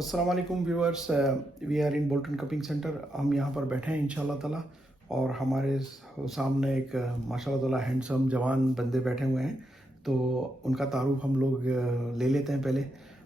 अस्सलाम वालेकुम viewers, we are in Bolton cupping centre. हम यहाँ पर बैठे हैं इंशाल्लाह ताला और हमारे सामने एक माशाल्लाह ताला हैंडसम जवान बंदे बैठे हुए हैं। तो उनका तारुफ हम लोग ले लेते हैं। पहले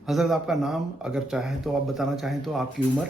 हज़रत, आपका नाम अगर चाहें तो आप बताना चाहें तो, आपकी उम्र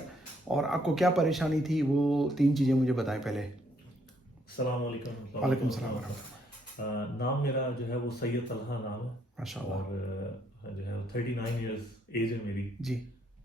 और आपको क्या परेशानी थी, वो 3 चीज़ें मुझे बताएं पहले। अस्सलाम वालेकुम। वालेकुम सलाम वरहमतुल्लाह। नाम मेरा जो है वो सैयद तलहा नाम है। माशाल्लाह। और जो है 39 इयर्स एज है मेरी। जी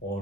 और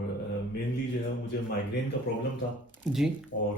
मेनली जो है मुझे माइग्रेन का प्रॉब्लम था। जी। और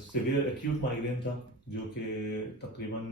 सिवियर एक्यूट माइग्रेन था जो कि तकरीबन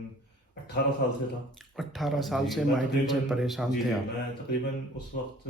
18 साल से था। 18 साल जी, से मैं माइग्रेन से तकरीबन परेशान जी थे जी आप। मैं तकरीबन उस वक्त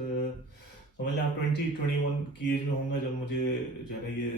समझ लें आप 20-21 की एज में होंगे जब मुझे जो है ना ये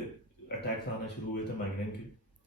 अटैक्स आना शुरू हुए थे माइग्रेन के।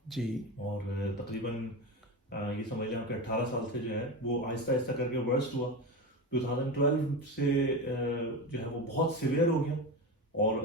जी और तकरीबन ये समझ लें आपके 18 साल से जो है वो आहिस्ता आहिस्ता करके वर्स्ट हुआ। 2012 से जो है वो बहुत सिवियर हो गया। और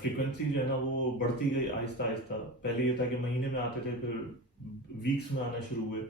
फ्रीक्वेंसी जो है ना वो बढ़ती गई आहिस्ता आहिस्ता। पहले ये था कि महीने में आते थे, फिर वीक्स में आना शुरू हुए।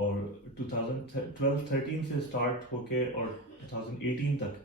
और 2012-13 से स्टार्ट होके और 2018 तक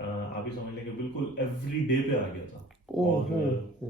आप ही समझ लें कि बिल्कुल एवरी डे पे आ गया था। और ओहो हो।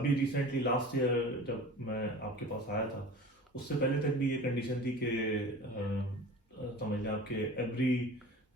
अभी रिसेंटली लास्ट ईयर जब मैं आपके पास आया था उससे पहले तक भी ये कंडीशन थी कि समझ लें आपके एवरी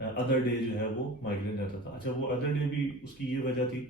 अदर डे जो है वो माइग्रेन रहता था। अच्छा, वो अदर डे भी उसकी ये वजह थी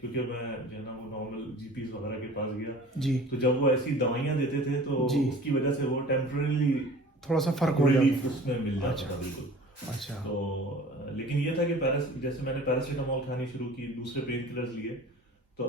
क्योंकि मैं जो है ना वो नॉर्मल जीपीज वगैरह के पास गया। जी तो जब वो ऐसी दवाइयाँ देते थे तो जी। उसकी वजह से वो टेम्पररीली थोड़ा सा फ़र्क हो जाता रिलीफ था। उसमें मिल जाता अच्छा था बिल्कुल। अच्छा। तो लेकिन ये था कि जैसे मैंने पैरासीटामोल खानी शुरू की, दूसरे पेन किलर्स लिए, तो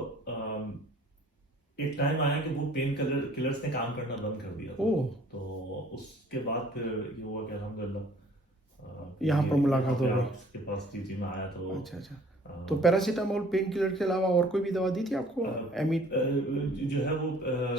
एक टाइम आया कि वो पेन किलर्स ने काम करना बंद कर दिया था। ओह। तो उसके बाद फिर ये हुआ कि अल्हम्दुलिल्लाह यहाँ पर यहाँ मुलाकात हो पे गई। आपके पास जी मैं आया तो अच्छा अच्छा। अ, तो पैरासीटामोल पेन किलर के अलावा और कोई भी दवा दी थी आपको? अ, एमी जो है वो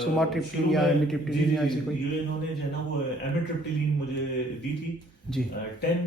सुमाट्रिप्टिन शुरू या में जी एमिट्रिप्टिलिन जी या ऐसी कोई? ये इन्होंने जो है ना वो एमिट्रिप्टिलीन मुझे दी थी। जी। 10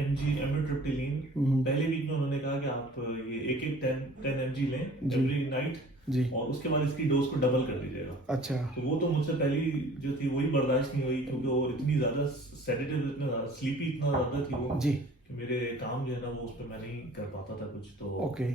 mg एमिट्रिप्टिलीन। हम्म, पहले वीक में उन्होंने कहा कि आप ये एक एक 10 mg लें जी एवरी नाइट। जी। और उसके बाद इसकी डोज को डबल कर दीजिएगा। अच्छा। तो वो तो मुझसे पहली जो थी वही बर्दाश्त नहीं हुई क्योंकि वो इतनी ज़्यादा सेडेटिव, इतना ज़्यादा स्लीपी, इतना ज़्यादा थी वो जी। कि मेरे काम जो है ना वो उस पर मैं नहीं कर पाता था कुछ। तो ओके।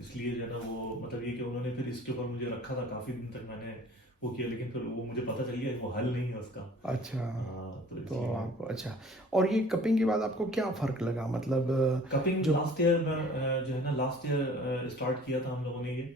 इसलिए जो है ना वो मतलब ये कि उन्होंने फिर इसके ऊपर मुझे रखा था काफ़ी दिन तक मैंने वो किया, लेकिन फिर वो मुझे पता चल गया कि वो हल नहीं है उसका। अच्छा। तो तो इसलिए आप अच्छा, और ये कपिंग के बाद आपको क्या फ़र्क लगा, मतलब कपिंग जो लास्ट ईयर में जो है ना लास्ट ईयर स्टार्ट किया था हम लोगों ने ये।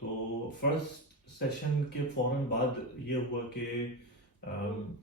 तो फर्स्ट सेशन के फौरन बाद ये हुआ कि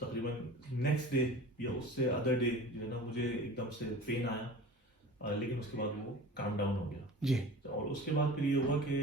तकरीबन नेक्स्ट डे या उससे अदर डे जो है ना मुझे एकदम से पेन आया। लेकिन उसके बाद वो काम डाउन हो गया। जी और उसके बाद फिर ये हुआ कि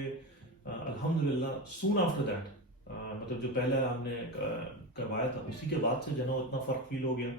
अल्हम्दुलिल्लाह सून आफ्टर दैट मतलब जो पहले हमने करवाया था उसी के बाद से जो है ना इतना फ़र्क फील हो गया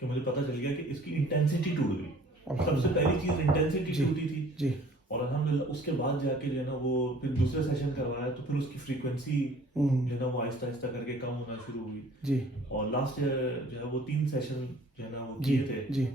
कि मुझे पता चल गया कि इसकी इंटेंसिटी टूट गई। सबसे पहली चीज़ इंटेंसिटी जी टूटी थी। जी। और अल्हम्दुलिल्लाह उसके बाद जाके जो है ना वो फिर दूसरे सेशन करवाया तो फिर उसकी फ्रीक्वेंसी जो है ना वो आहिस्ता आहिस्ता करके कम होना शुरू हुई। जी और लास्ट ईयर जो है वो 3 सेशन जो है ना वो जी किए थे। जी।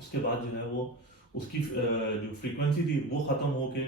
उसके बाद जो है वो उसकी जो फ्रीक्वेंसी थी वो ख़त्म होके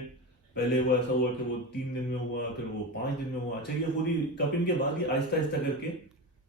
पहले वो ऐसा हुआ कि वो 3 दिन में हुआ, फिर वो 5 दिन में हुआ। अच्छा, ये पूरी कपिंग के बाद ये आहिस्ता आहिस्ता करके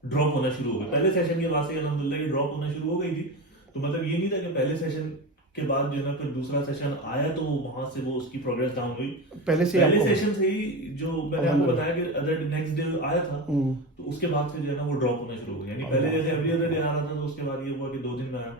ड्रॉप होना शुरू हो गया। पहले सेशन के बाद से अल्हम्दुलिल्लाह ये ड्रॉप होना शुरू हो गई थी। तो मतलब ये नहीं था कि पहले सेशन के बाद जो है ना फिर दूसरा सेशन आया तो वो वहां से वो उसकी प्रोग्रेस डाउन हुई। पहले से पहले आपको? सेशन से ही जो मैंने आपको अल्हम्दुलिल्लाह। बताया कि अदर नेक्स्ट डे आया था। तो उसके बाद से जो है ना वो ड्रॉप होना शुरू हो गया। यानी पहले अल्लाह। जैसे एवरी अदर डे आ रहा था तो उसके बाद ये हुआ कि 2 दिन में आया।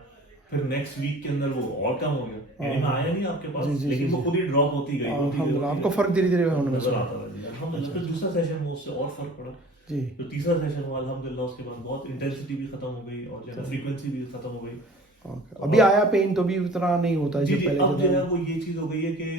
फिर नेक्स्ट वीक के अंदर वो और कम हो गया। यानी मैं आया नहीं आपके जी पास, जी जी लेकिन वो जी। खुद ही ड्रॉप होती गई अल्हम्दुलिल्लाह, आपको फ़र्क धीरे धीरे होने में नजर सुना। आता था जी अल्हम्दुलिल्लाह। अच्छा फिर दूसरा सेशन में उससे और फर्क पड़ा। जी। जो तीसरा सेशन हुआ अल्हम्दुलिल्लाह उसके बाद बहुत इंटेंसिटी भी खत्म हो गई और जो है ना फ्रीक्वेंसी भी खत्म हो गई। ओके। अभी आया पेन तो भी उतना नहीं होता है जी जब जी, पहले अब के जो है दौरान? वो ये चीज हो गई है कि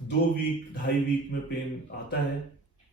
2 वीक 2.5 वीक में पेन आता है,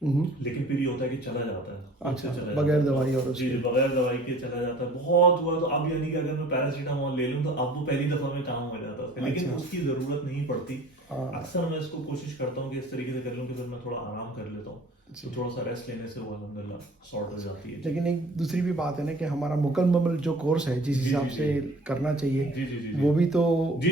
लेकिन फिर ये होता है कि चला जाता है। खुद से अच्छा, चला बगैर जाता है। दवाई और जी उसके? जी, बगैर दवाई के चला जाता है। बहुत हुआ तो अब यानी कि अगर मैं पैरासीटामोल ले लूँ तो अब वो पहली दफा में काम हो जाता है उसका, लेकिन अच्छा। उसकी जरूरत नहीं पड़ती। हाँ अक्सर मैं इसको कोशिश करता हूँ कि इस तरीके से कर लूँ कि फिर मैं थोड़ा आराम कर लेता हूँ। जी। तो थोड़ा सा रेस्ट लेने से वो अल्हम्दुलिल्लाह सॉर्ट हो जाती है। लेकिन एक दूसरी भी बात है ना कि हमारा मुकम्मल जो कोर्स है जिस जी हिसाब जी से जी करना चाहिए जी जी जी जी वो भी तो जी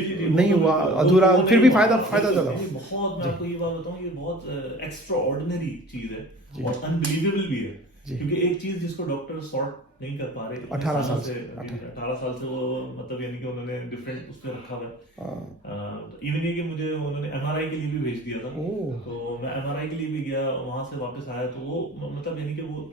जी जी, नहीं तो हुआ, बिल्कुल अधूरा, वो फिर नहीं भी हुआ। फायदा बिल्कुल चला। नहीं, बहुत मैं जी आपको ये बात बताऊं, ये बहुत एक्स्ट्रा ऑर्डिनरी चीज है जी और अनबिलीवेबल भी है। जी क्योंकि एक चीज जिसको डॉक्टर सॉर्ट नहीं कर पा रहे इतने 18 सालों साल से, 18 साल से वो मतलब यानी कि उन्होंने डिफरेंट उस पर रखा हुआ है। हाँ। इवन ये कि मुझे उन्होंने एमआरआई के लिए भी भेज दिया था, ओह, तो मैं एमआरआई के लिए भी गया, वहां से वापस आया तो वो मतलब यानी कि वो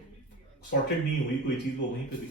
सॉर्टेड नहीं हुई कोई चीज़, वो वहीं पे थी।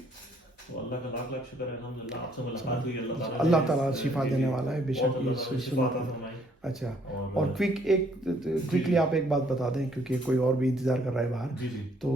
तो अल्लाह का लाख लाख शुक्र है, अल्हम्दुलिल्लाह आपसे मुलाकात हुई, अल्लाह ताला ने अल्लाह ताला इस शिफा जी देने जी वाला है बहुत बेशक अल्लाह इस ताला ने शिफा सुन्नत अता में। फरमाई। अच्छा, और और क्विक एक क्विकली जी आप एक बात बता दें क्योंकि कोई और भी इंतज़ार कर रहा है बाहर। जी जी तो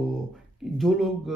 जो लोग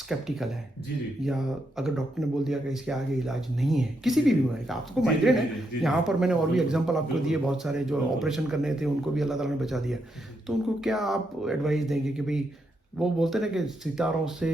स्केप्टिकल हैं जी जी या अगर डॉक्टर ने बोल दिया कि इसके आगे इलाज नहीं है किसी भी बीमारी का, आपको जी जी माइग्रेन जी है, जी जी यहाँ पर मैंने और भी बिल्कुल एग्जांपल आपको दिए बिल्कुल बहुत सारे जो बिल्कुल ऑपरेशन करने थे उनको भी अल्लाह ताला ने बचा दिया। जी तो उनको क्या आप एडवाइस देंगे कि भाई वो बोलते ना कि सितारों से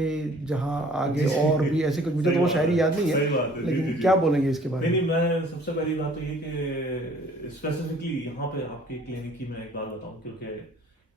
जहाँ आगे जी और भी ऐसे कुछ, मुझे सही तो वो बात शायरी है, याद नहीं है, सही बात है, जी लेकिन जी जी। क्या बोलेंगे इसके बारे नहीं में? नहीं, मैं सबसे पहली बात तो ये कि स्पेसिफिकली यहाँ पे आपकी क्लिनिक की मैं एक बात बताऊँ, क्योंकि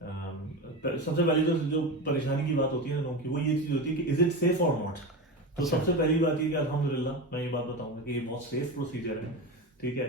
सबसे पहली जो परेशानी की बात होती है ना लोगों की, वो ये चीज़ होती है कि इज इट सेफ और नॉट। तो अच्छा, सबसे पहली बात ये कि अल्हम्दुलिल्लाह मैं ये बात बताऊंगा कि ये बहुत सेफ प्रोसीजर है, ठीक है।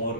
और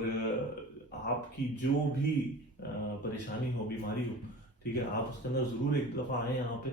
आपकी जो भी परेशानी हो, बीमारी हो, ठीक है, आप उसके अंदर ज़रूर एक दफ़ा आए यहाँ पे,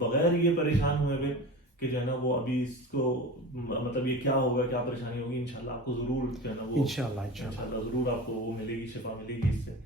बगैर ये परेशान हुए हुए कि जो है ना वो अभी इसको मतलब ये क्या होगा, क्या परेशानी होगी, इंशाल्लाह आपको ज़रूर जो है ना वो इंशाल्लाह इंशाल्लाह। इंशाल्लाह ज़रूर आपको वो मिलेगी, शिफा मिलेगी इससे।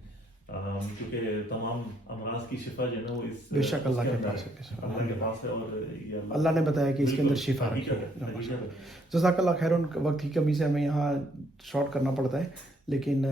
क्योंकि तमाम अमराज की शिफा जो है ना वो इस बेशक अल्लाह उसके के अंदर पास है, है, अल्लाह के पास है, और ये अल्लाह ने बताया कि इसके अंदर बिल्कुल शिफा रखी हकीकत है। है, हकीकत है। जज़ाकल्लाह खैरन, वक्त की कमी से हमें यहाँ शॉर्ट करना पड़ता है, लेकिन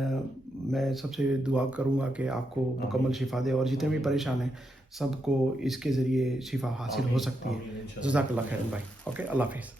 मैं सबसे दुआ करूँगा कि आपको मुकम्मल आमीन शिफा दे और जितने भी आमीन परेशान हैं सबको इसके ज़रिए शिफा हासिल हो आमीन सकती है। आमीन इंशाल्लाह जज़ाकल्लाह खैरन भाई। ओके, अल्लाह हाफिज़।